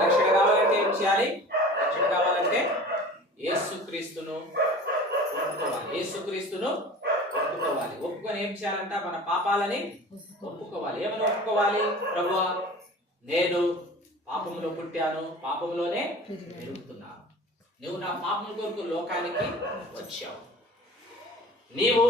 రక్షణ కావాలంటే ఏం చేయాలి? రక్షణ కావాలంటే యేసుక్రీస్తును ఒప్పుకోవాలి. యేసుక్రీస్తును ఒప్పుకోవాలి. ఒప్పుకొని ఏం చేయాలంట? మన పాపాలని ఒప్పుకోవాలి. ఏమని ఒప్పుకోవాలి? ప్రభువా, నేను పాపంలో పుట్టాను, పాపంలోనే పెరుగుతున్నాను. నువ్వు నా పాపం కొరకు లోకానికి వచ్చావు. నీవు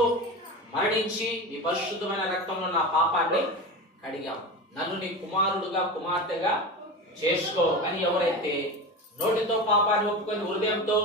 మరణించి నీ పరిశుద్ధమైన రక్తంలో నా పాపాన్ని కడిగావు. నన్ను నీ కుమారుడుగా కుమార్తెగా చేసుకో అని ఎవరైతే నోటితో పాపాన్ని ఒప్పుకొని హృదయంతో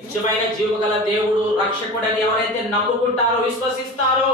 నిజమైన జీవగల దేవుడు రక్షకుడని ఎవరైతే నమ్ముకుంటారో, విశ్వసిస్తారో,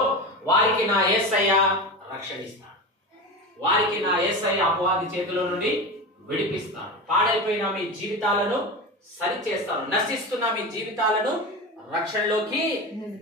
వారికి నా యేసయ్య రక్షణ ఇస్తాడు. వారికి నా యేసయ్య అపవాది చేతిలో నుండి విడిపిస్తాడు. పాడైపోయిన మీ జీవితాలను సరిచేస్తాడు. నశిస్తున్న మీ జీవితాలను రక్షణలోకి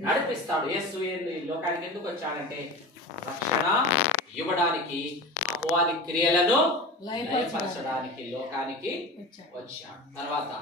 నడిపిస్తాడు. యేసు లోకానికి ఎందుకు వచ్చాడంటే రక్షణ ఇవ్వడానికి, అపవాది క్రియలను లయపరచడానికి లోకానికి వచ్చాడు. తర్వాత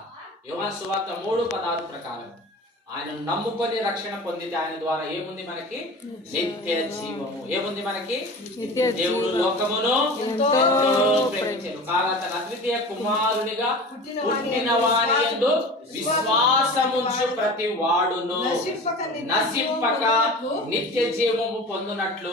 యోహాను సువార్త 3:16 ప్రకారం ఆయనను నమ్ముకొని రక్షణ పొందితే ఆయన ద్వారా ఏముంది? మనకి నిత్య జీవము. ఏముంది మనకి? దేవుడు లోకమును ఎంతో ప్రేమించెను కాగా తన అద్వితీయ కుమారునిగా పుట్టిన వాని యందు విశ్వాసముంచు ప్రతి వాడును నశింపక నిత్య జీవము పొందునట్లు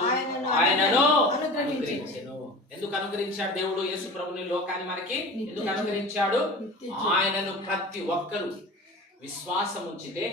ఆయనను అనుగ్రహించెను. ఎందుకు అనుగ్రహించాడు దేవుడు యేసు ప్రభుని లోకాన్ని మనకి? ఎందుకు అనుగ్రహించాడు? ఆయనను ప్రతి ఒక్కరు విశ్వాసం ఉంచితే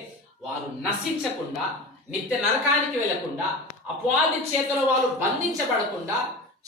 వారు నశించకుండా, నిత్య నరకానికి వెళ్లకుండా, అపవాది చేతిలో వాళ్ళు బంధించబడకుండా,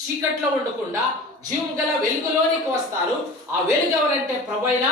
చీకట్లో ఉండకుండా జీవం గల వెలుగులోనికి వస్తారు. ఆ వెలుగు ఎవరంటే ప్రభువైన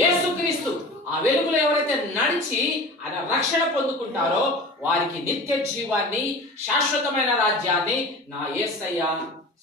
యేసుక్రీస్తు. ఆ వెలుగులో ఎవరైతే నడిచి ఆయన రక్షణ పొందుకుంటారో వారికి నిత్య జీవాన్ని, శాశ్వతమైన రాజ్యాన్ని నా యేసయ్య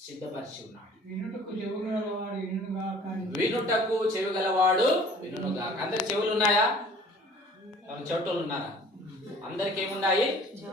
సిద్ధపరిచి ఉన్నాడు. వినుటకు చెవిగలవాడు వినుగాక. అందరి చెవులు ఉన్నాయా? చెవిటోళ్ళు ఉన్నారా? అందరికి ఏమున్నాయి?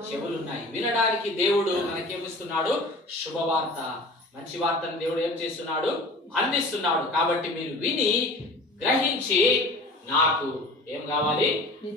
చెవులు ఉన్నాయి. వినడానికి దేవుడు మనకేమిస్తున్నాడు? శుభవార్త, మంచి వార్తను దేవుడు ఏం చేస్తున్నాడు? అందిస్తున్నాడు. కాబట్టి మీరు విని గ్రహించి నాకు ఏం కావాలి?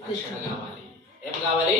రక్షణ కావాలి. ఏం కావాలి?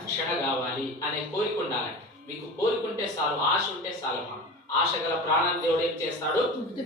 రక్షణ కావాలి అనే కోరిక ఉండాలి. మీకు కోరికుంటే చాలు, ఆశ ఉంటే చాలు. ఆశ గల ప్రాణాన్ని దేవుడు ఏం చేస్తాడు?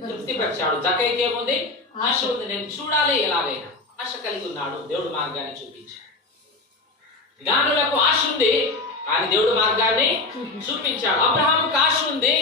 తృప్తిపరిచాడు. జక్కయ్యకి ఏముంది? ఆశ ఉంది. నేను చూడాలి, ఎలాగైనా ఆశ కలిగి ఉన్నాడు. దేవుడు మార్గాన్ని చూపించాడు. జ్ఞానులకు ఆశ ఉంది, కానీ దేవుడు మార్గాన్ని చూపించాడు. అబ్రహాముకు ఆశ ఉంది,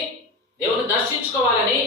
దేవుని దర్శించుకోవాలని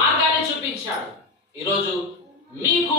మార్గాన్ని చూపించాడు. ఈరోజు మీకు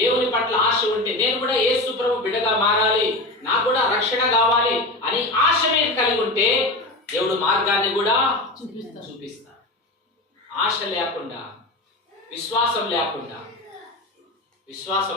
దేవుని పట్ల ఆశ ఉంటే, నేను కూడా యేసు ప్రభు బిడ్డగా మారాలి, నాకు కూడా రక్షణ కావాలి అని ఆశ మీరు కలిగి ఉంటే దేవుడు మార్గాన్ని కూడా చూపిస్తాడు. ఆశ లేకుండా, విశ్వాసం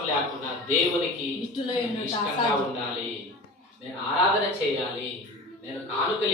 లేకుండా దేవునికి ఇష్టంగా ఉండాలి. నేను ఆరాధన చేయాలి, నేను కానుకలు